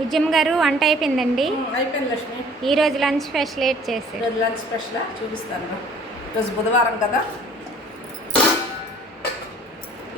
విజయం గారు వంట అయిపోయిందండి. అయిపోయింది లక్ష్మి. ఈరోజు లంచ్ స్పెషల్ ఏంటి చేశారు? ఈరోజు లంచ్ స్పెషల్ చూపిస్తాను. ఈరోజు బుధవారం కదా.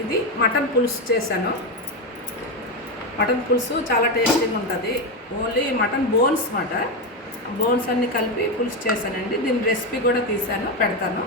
ఇది మటన్ పులుసు చేశాను. మటన్ పులుసు చాలా టేస్టీగా ఉంటుంది. ఓన్లీ మటన్ బోన్స్ బోన్స్ అన్నీ కలిపి పులుసు చేశానండి. దీని రెసిపీ కూడా తీసాను, పెడతాను.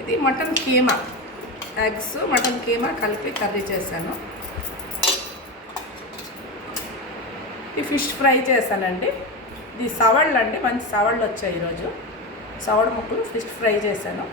ఇది mutton keema, eggs mutton keema కలిపి కర్రీ చేశాను. ఇది ఫిష్ ఫ్రై చేశానండి. ఇది సవళ్ళు అండి, మంచి సవళ్ళు వచ్చాయి ఈరోజు. సవడు ముక్కలు ఫిష్ ఫ్రై చేశాను.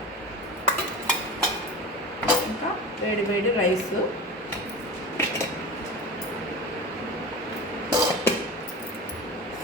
ఇంకా వేడి వేడి రైస్,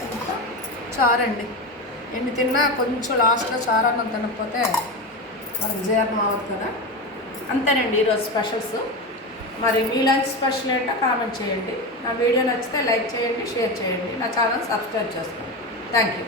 ఇంకా చారండి. ఎన్ని తిన్నా కొంచెం లాస్ట్లో చారన్నం తినకపోతే మనకు జీర్ణం అవ్వదు కదా. అంతేనండి ఈరోజు స్పెషల్స్. మరి మీ లంచ్ స్పెషల్ ఏంటో కామెంట్ చేయండి. నా వీడియో నచ్చితే లైక్ చేయండి, షేర్ చేయండి. నా ఛానల్ సబ్స్క్రైబ్ చేసుకోండి. Thank you.